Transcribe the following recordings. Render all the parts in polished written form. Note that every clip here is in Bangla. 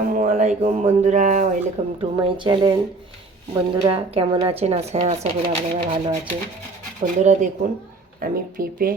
আসসালামু আলাইকুম বন্ধুরা, ওয়েলকাম টু মাই চ্যানেল। বন্ধুরা কেমন আছেন? আশা করি আপনারা ভালো আছেন। বন্ধুরা দেখুন, আমি পেঁপে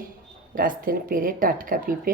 গাছ থেকে পেরে, টাটকা পেঁপে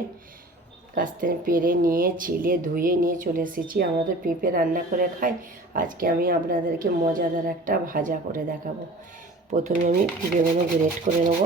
গাছ থেকে পেরে নিয়ে ছিলে ধুয়ে নিয়ে চলে এসেছি। আমরা তো পেঁপে রান্না করে খাই। আজকে আমি আপনাদেরকে মজাদার একটা ভাজা করে দেখাবো। প্রথমে আমি পেঁপেগুলো গ্রেট করে নেবো।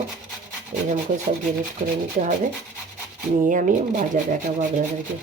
এরকম করে সব গ্রেট করে নিতে হবে, নিয়ে আমি ভাজা দেখাবো আপনাদেরকে।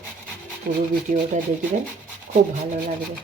পুরো ভিডিওটা দেখবেন, খুব ভালো লাগবে।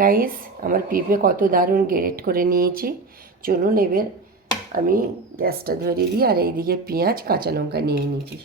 গাইস, আমার পেঁপে কত দারুণ গ্রেট করে নিয়েছি। চলুন এবার আমি গ্যাসটা ধরিয়ে দিই। আর এইদিকে পেঁয়াজ কাঁচা লঙ্কা নিয়ে নিয়েছি।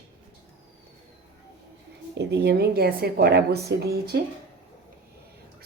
এদিকে আমি গ্যাসে কড়া বসিয়ে দিয়েছি।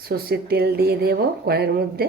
সর্ষের তেল দিয়ে দেব কড়াইয়ের মধ্যে।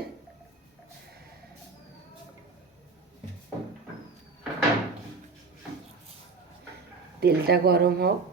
তেলটা গরম হোক।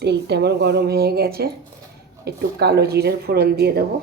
তেলটা আমার গরম হয়ে গেছে। একটু কালো জিরের ফোড়ন দিয়ে দেবো।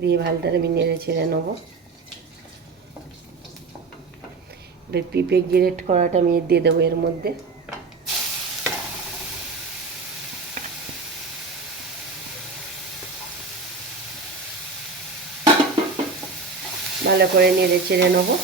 দিয়ে ভালটারে আমি নেড়ে ছেড়ে নেবো। এবার পেঁপে গ্রেট করাটা আমি দিয়ে দেবো এর মধ্যে। ভালো করে নেড়ে চেড়ে নেবো।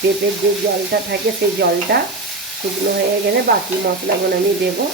পেঁপের যে জলটা থাকে সেই জলটা শুকনো হয়ে গেলে বাকি মশলাগুলো আমি দেবো।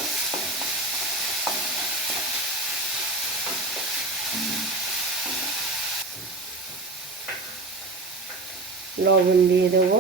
লবণ দিয়ে দেবো,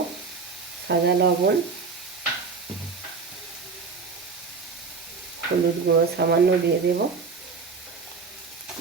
সাদা লবণ, হলুদ গুঁড়ো সামান্য দিয়ে দেবো।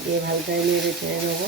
দিয়ে ভালটাই নেড়ে চেড়ে নেবো।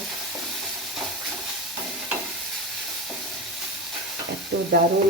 এত দারুণ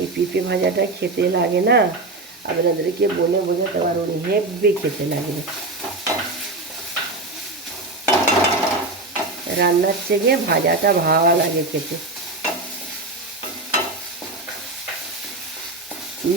এই পেঁপে ভাজাটা খেতে লাগে না, আপনাদেরকে বলে বোঝাতে পারবো না। হেব্বি খেতে লাগে। রান্নার থেকে ভাজাটা ভালো লাগে খেতে।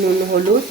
নুন, হলুদ,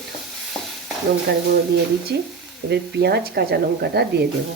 লঙ্কার গুঁড়ো দিয়ে দিচ্ছি। এবার পেঁয়াজ কাঁচা লঙ্কাটা দিয়ে দেব।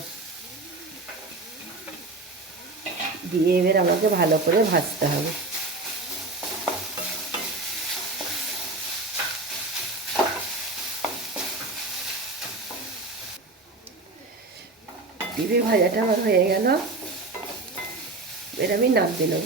দিয়ে এবার আমাকে ভালো করে ভাজতে হবে। পেঁপে ভাজাটা আমার হয়ে গেল। এবার আমি নামিয়ে নেব।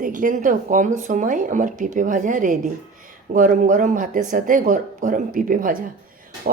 দেখলেন তো, কম সময় আমার পেঁপে ভাজা রেডি। গরম গরম ভাতের সাথে গরম পেঁপে ভাজা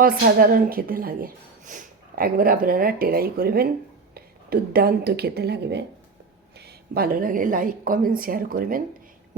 অসাধারণ খেতে লাগে। একবার আপনারা ট্রাই করবেন, দুর্দান্ত খেতে লাগবে। ভালো লাগলে লাইক, কমেন্ট, শেয়ার করবেন।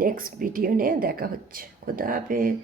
নেক্সট ভিডিও নিয়ে দেখা হচ্ছে। খোদা হাফেজ।